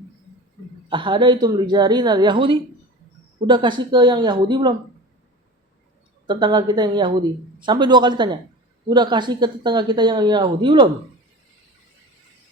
Ahadaitum li jarinal yahudi? Udah kasih ke yang Yahudi belum? Tetangga kita yang Yahudi. Sampai 2 kali tanya. Udah kasih ke tetangga kita yang Yahudi belum?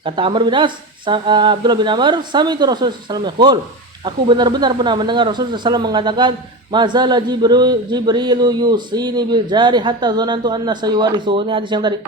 Kata Abdullah bin Amr, sami itu Rasulullah SAW yaqul, aku benar-benar pernah mendengar Rasulullah SAW mengatakan, mazala Jibrilu yusini bil jari hatta zonantu anna sayuwarithu. Ini hadis yang tadi.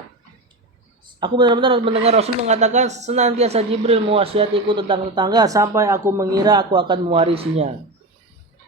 Aku benar-benar mendengar Rasul mengatakan, senantiasa Jibril mewasiatiku tentang tetangga sampai aku mengira aku akan mewarisinya.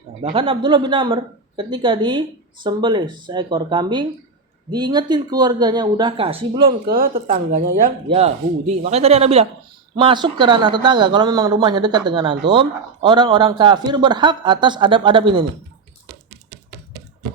Nah, bahkan Abdullah bin Amr ketika disembelih seekor kambing, diingetin keluarganya, udah kasih belum ke tetangganya yang Yahudi. Makanya tadi Anda bilang, masuk ke ranah tetangga kalau memang rumahnya dekat dengan antum, orang-orang kafir berhak atas adab-adab ini nih.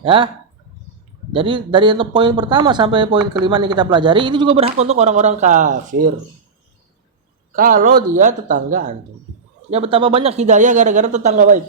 Ya. Jadi dari poin pertama sampai poin kelima nih kita pelajari, ini juga berhak untuk orang-orang kafir. Kalau dia tetangga antum. Ya, betapa banyak hidayah gara-gara tetangga baik.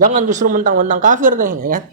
Jangan justru mentang-mentang kafir nih, ya kan?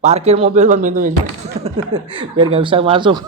Parkir mobil depan pintunya biar nggak bisa masuk.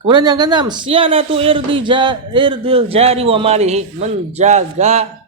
Kemudian yang keenam, sianatu irdil jari wa malihi, menjaga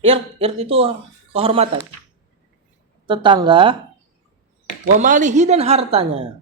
ird itu kehormatan tetangga, wa malihi, dan hartanya.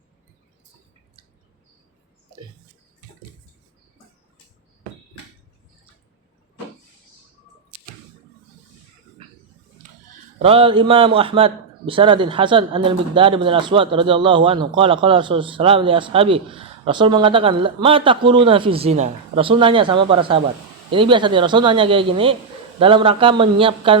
Rawal Imam Ahmad bisaradin Hasan anil Miqdad bin al-Aswad radhiyallahu anhu qala Rasulullah sallallahu alaihi ashabi, Rasul mengatakan, ma taquluna fi zina. Rasul nanya sama para sahabat. Ini biasa nih, Rasul nanya kayak gini dalam rangka menyiapkan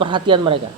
perhatian mereka.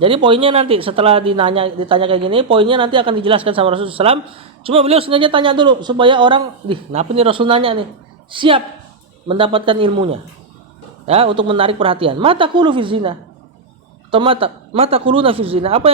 Jadi poinnya nanti setelah ditanya kayak gini, poinnya nanti akan dijelaskan sama Rasulullah SAW. Cuma beliau sengaja tanya dulu supaya orang, kenapa nih Rasul nanya nih? Siap mendapatkan ilmunya. Ya, untuk menarik perhatian. Ma taqulu fi zina. Mata kuluna fi zina, apa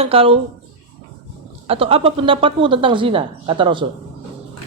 pendapatmu tentang zina? Kata Rasul.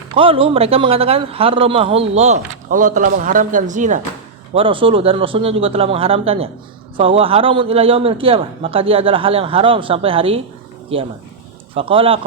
Qalu, mereka mengatakan, haramahullah, Allah telah mengharamkan zina, wa rasuluh, dan Rasulnya juga telah mengharamkannya. Fa huwa haramun ila yaumil qiyamah, maka dia adalah hal yang haram sampai hari kiamat. Faqala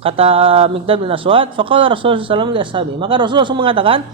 kata Miqdad bin Aswad, faqala Rasulullah sallallahu alaihi wasallam, maka Rasulullah SAW mengatakan,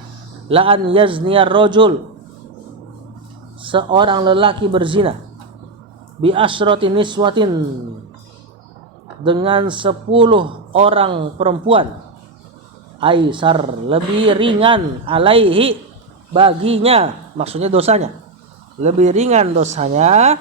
la an yazniyar rajul, seorang lelaki berzina, bi asrati niswatin, dengan 10 orang perempuan, aisar, lebih ringan, alaihi, baginya, maksudnya dosanya lebih ringan dosanya,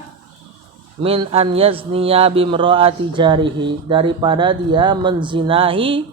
min an yazniya bimraati jarihi, daripada dia menzinahi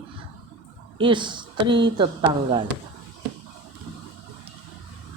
istri tetangganya.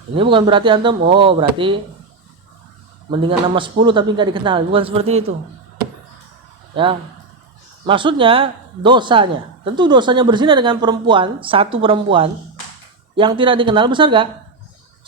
Ini bukan berarti antum, berarti mendingan nama 10 tapi nggak dikenal, bukan seperti itu. Ya, maksudnya dosanya, tentu dosanya berzina dengan perempuan, satu perempuan yang tidak dikenal, besar nggak?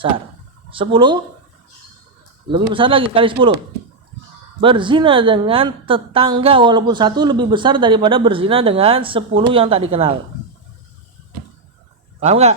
Besar. 10 lebih besar lagi, kali 10. Berzina dengan tetangga walaupun satu lebih besar daripada berzina dengan 10 yang tak dikenal. Paham nggak?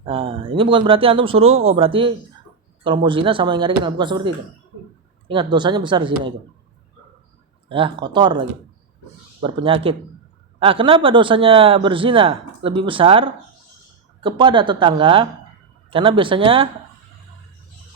Nah, ini bukan berarti antum suruh, berarti kalau mau zina sama yang nggak dikenal, bukan seperti itu. Ingat, dosanya besar zina itu. Ya, kotor lagi, berpenyakit. Kenapa dosanya berzina lebih besar kepada tetangga? Karena biasanya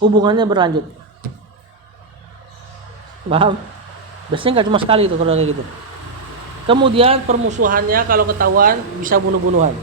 hubungannya berlanjut. Paham? Biasanya nggak cuma sekali itu kalau kayak gitu. Kemudian permusuhannya kalau ketahuan bisa bunuh-bunuhan.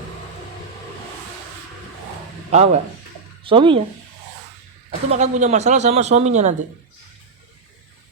Paham nggak? Suaminya. Atau akan punya masalah sama suaminya nanti.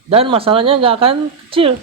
Dan masalahnya nggak akan kecil.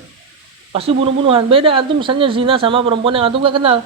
Pasti bunuh-bunuhan. Beda antum misalnya zina sama perempuan yang antum nggak kenal,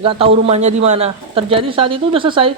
nggak tahu rumahnya di mana. Terjadi saat itu udah selesai.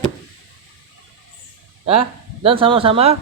Ya, dan sama-sama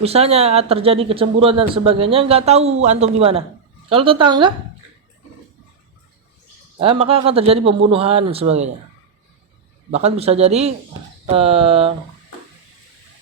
misalnya terjadi kecemburuan dan sebagainya, nggak tahu antum di mana. Kalau tetangga, maka akan terjadi pembunuhan dan sebagainya. Bahkan bisa jadi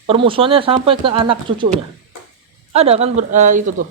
permusuhannya sampai ke anak cucunya. Ada kan itu tuh.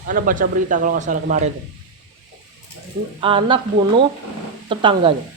Anda baca berita kalau nggak salah kemarin tuh. Anak bunuh tetangganya.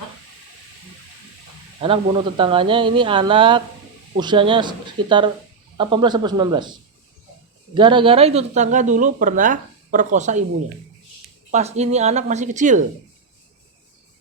Anak bunuh tetangganya, ini anak usianya sekitar 18 sampai 19. Gara-gara itu tetangga dulu pernah perkosa ibunya. Pas ini anak masih kecil.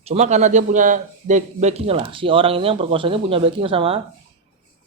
Cuma karena dia punya backing lah. Si orang ini yang perkosa ini punya backing sama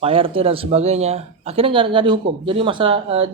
Pak RT dan sebagainya. Akhirnya nggak dihukum. Jadi masalah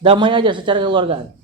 damai aja secara kekeluargaan.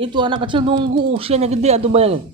Itu anak kecil nunggu usianya gede, atau bayangin.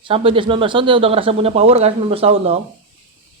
Sampai dia 19 tahun dia udah ngerasa punya power kan, 19 tahun dong.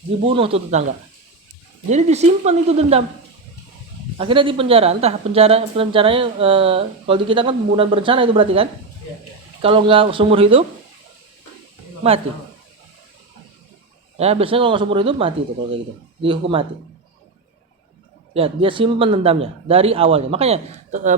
Dibunuh tuh tetangga. Jadi disimpan itu dendam. Akhirnya di penjara, entah penjaranya kalau di kita kan pembunuhan berencana itu berarti kan? Kalau nggak seumur hidup mati. Ya biasanya kalau nggak seumur hidup mati itu kalau kayak gitu, dihukum mati. Lihat, dia simpan dendamnya dari awalnya. Makanya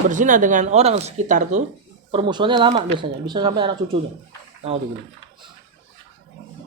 berzina dengan orang sekitar tuh permusuhannya lama biasanya, bisa sampai anak cucunya.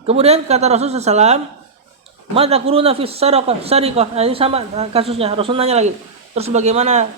Kemudian kata Rasulullah SAW, "Mata kuruna fis sariqah." Ini sama kasusnya. Rasul nanya lagi, terus bagaimana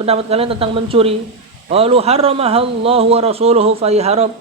pendapat kalian tentang mencuri? Qalu harramahallahu wa rasuluhu fa haram.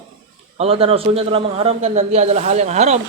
Allah dan Rasulnya telah mengharamkan dan dia adalah hal yang haram.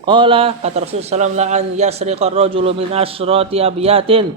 Qala, kata Rasulullah SAW, la an yasriqar rajulu min asrati abiyatin.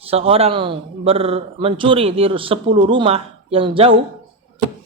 Seorang mencuri di 10 rumah yang jauh,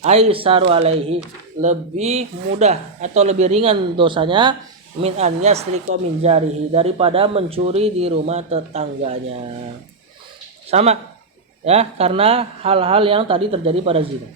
aisaru alaihi, lebih mudah atau lebih ringan dosanya, min an yasriqa min jarihi, daripada mencuri di rumah tetangganya. Sama ya, karena hal-hal yang tadi terjadi pada zina.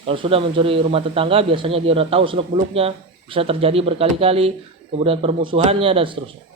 Kalau sudah mencuri rumah tetangga, biasanya dia udah tahu seluk-beluknya, bisa terjadi berkali-kali, kemudian permusuhannya dan seterusnya.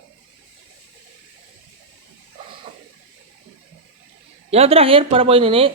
Yang terakhir pada poin ini,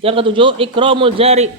yang ketujuh, ikramul jari.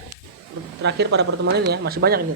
Terakhir pada pertemuan ini ya, masih banyak ini.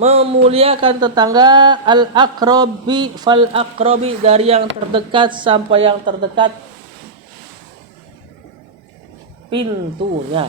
Memuliakan tetangga, al-aqrabi fal aqrabi, dari yang terdekat sampai yang terdekat pintunya.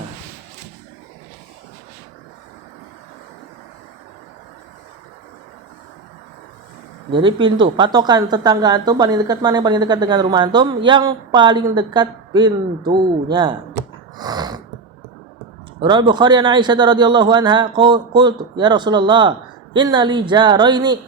Jadi pintu, patokan tetangga antum paling dekat mana, yang paling dekat dengan rumah antum, yang paling dekat pintunya. Riwayat Bukhari an Aisyah radhiyallahu anha, qultu ya Rasulullah, inna li jaraini.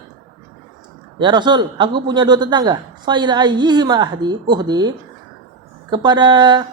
Ya Rasul, aku punya 2 tetangga. Fa ila ayyihima uhdi, kepada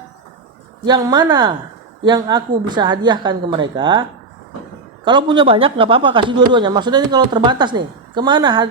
yang mana yang aku bisa hadiahkan ke mereka? Kalau punya banyak nggak apa-apa, kasih dua-duanya. Maksudnya ini kalau terbatas nih, kemana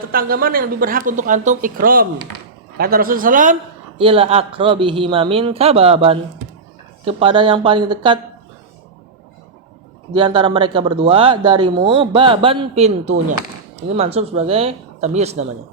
tetangga mana yang lebih berhak untuk antum ikram? Kata Rasulullah SAW, ila aqrabihima minka baban, kepada yang paling dekat di antara mereka berdua darimu, baban, pintunya. Ini mansub sebagai tamyiz namanya.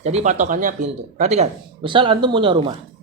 Jadi patokannya pintu. Perhatikan, misal antum punya rumah.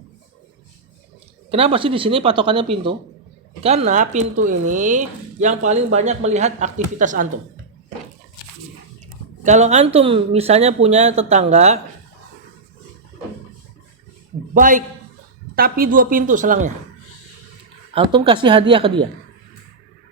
Kenapa sih di sini patokannya pintu? Karena pintu ini yang paling banyak melihat aktivitas antum. Kalau antum misalnya punya tetangga baik, tapi 2 pintu selangnya, antum kasih hadiah ke dia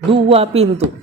2 pintu.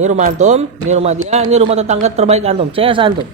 Ini rumah antum, ini rumah dia, ini rumah tetangga terbaik antum, CS antum.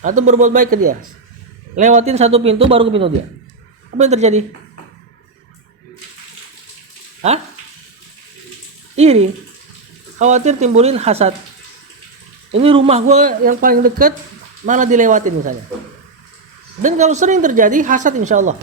Antum berbuat baik ke dia, lewatin 1 pintu baru ke pintu dia. Apa yang terjadi? Iri, khawatir timbulin hasad. Ini rumah gua yang paling dekat malah dilewatin misalnya. Dan kalau sering terjadi hasad, insya Allah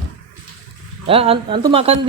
Ya, antum akan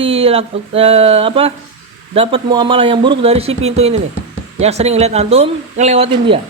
dapat muamalah yang buruk dari si pintu ini nih. Yang sering lihat antum ngelewatin dia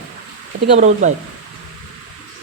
ketika berbuat baik.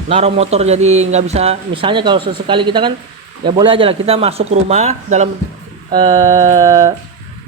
Naruh motor jadi nggak bisa, misalnya kalau sesekali kita kan ya boleh aja lah kita masuk rumah dalam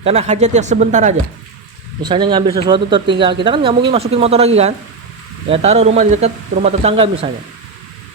karena hajat yang sebentar aja. Misalnya ngambil sesuatu tertinggal, kita kan nggak mungkin masukin motor lagi kan. Ya taruh rumah di dekat rumah tetangga misalnya.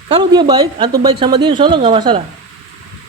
Kalau dia baik, antum baik sama dia, insya Allah nggak masalah.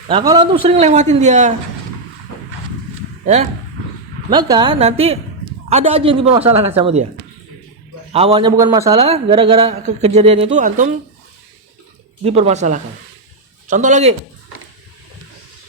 Nah kalau antum sering lewatin dia, ya maka nanti ada aja yang dipermasalahkan sama dia. Awalnya bukan masalah, gara-gara kejadian itu antum dipermasalahkan. Contoh lagi,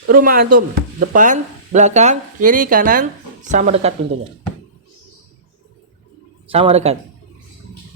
rumah antum depan, belakang, kiri, kanan sama dekat pintunya, sama dekat.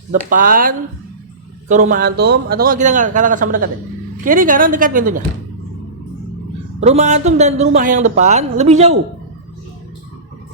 Depan ke rumah antum, atau kita nggak katakan sama dekat ya, kiri kanan dekat pintunya. Rumah antum dan rumah yang depan lebih jauh,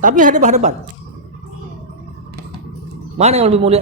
tapi hadap-hadapan. Mana yang lebih mulia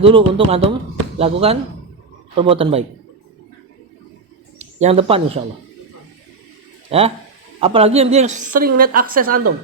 dulu untuk antum lakukan perbuatan baik? Yang depan insya Allah. Ya, apalagi yang dia sering lihat akses antum.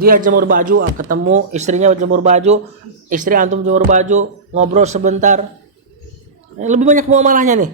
Dia jemur baju, ketemu istrinya jemur baju, istri antum jemur baju, ngobrol sebentar. Lebih banyak muamalahnya nih,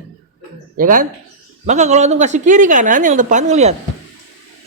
ya kan? Maka kalau antum kasih kiri kanan, yang depan ngelihat.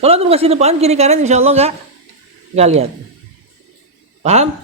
Kalau antum kasih depan kiri kanan, insya Allah nggak lihat. Paham?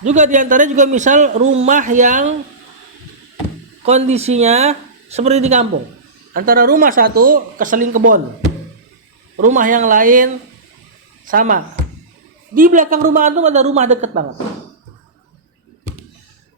Juga diantaranya juga misal rumah yang kondisinya seperti di kampung. Antara rumah satu keseling kebon, rumah yang lain sama. Di belakang rumah antum ada rumah deket banget.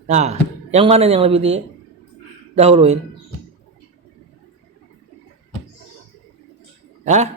Nah, yang mana yang lebih didahuluin?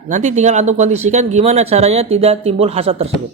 Nanti tinggal antum kondisikan gimana caranya tidak timbul hasad tersebut.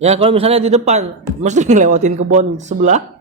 Ya kalau misalnya di depan mesti ngelewatin kebun sebelah,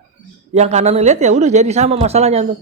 yang kanan lihat ya udah jadi sama masalahnya antum.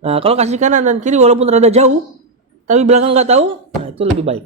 Nah kalau kasih kanan dan kiri walaupun rada jauh, tapi belakang nggak tahu, nah itu lebih baik.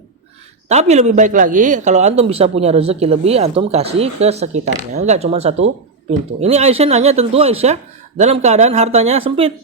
Tapi lebih baik lagi kalau antum bisa punya rezeki lebih, antum kasih ke sekitarnya, nggak cuma satu pintu. Ini Aisyah nanya, tentu Aisyah dalam keadaan hartanya sempit.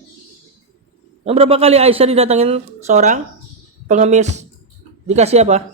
Yang berapa kali Aisyah didatangin seorang pengemis, dikasih apa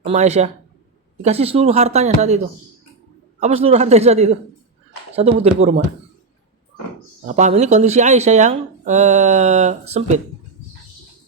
sama Aisyah? Dikasih seluruh hartanya saat itu. Apa seluruh hartanya saat itu? Satu butir kurma. Nah, paham, ini kondisi Aisyah yang sempit.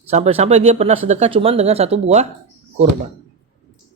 Sampai-sampai dia pernah sedekah cuman dengan satu buah kurma.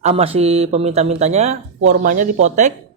Sama si peminta-mintanya, kurmanya dipotek,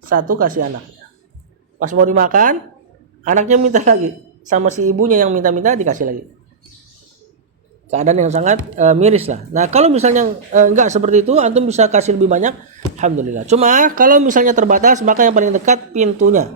satu kasih anaknya. Pas mau dimakan, anaknya minta lagi. Sama si ibunya yang minta-minta dikasih lagi. Keadaan yang sangat miris lah. Nah kalau misalnya enggak seperti itu, antum bisa kasih lebih banyak, alhamdulillah. Cuma kalau misalnya terbatas, maka yang paling dekat pintunya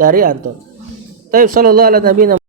dari antum. Taib sallallahu alaihi wasallam.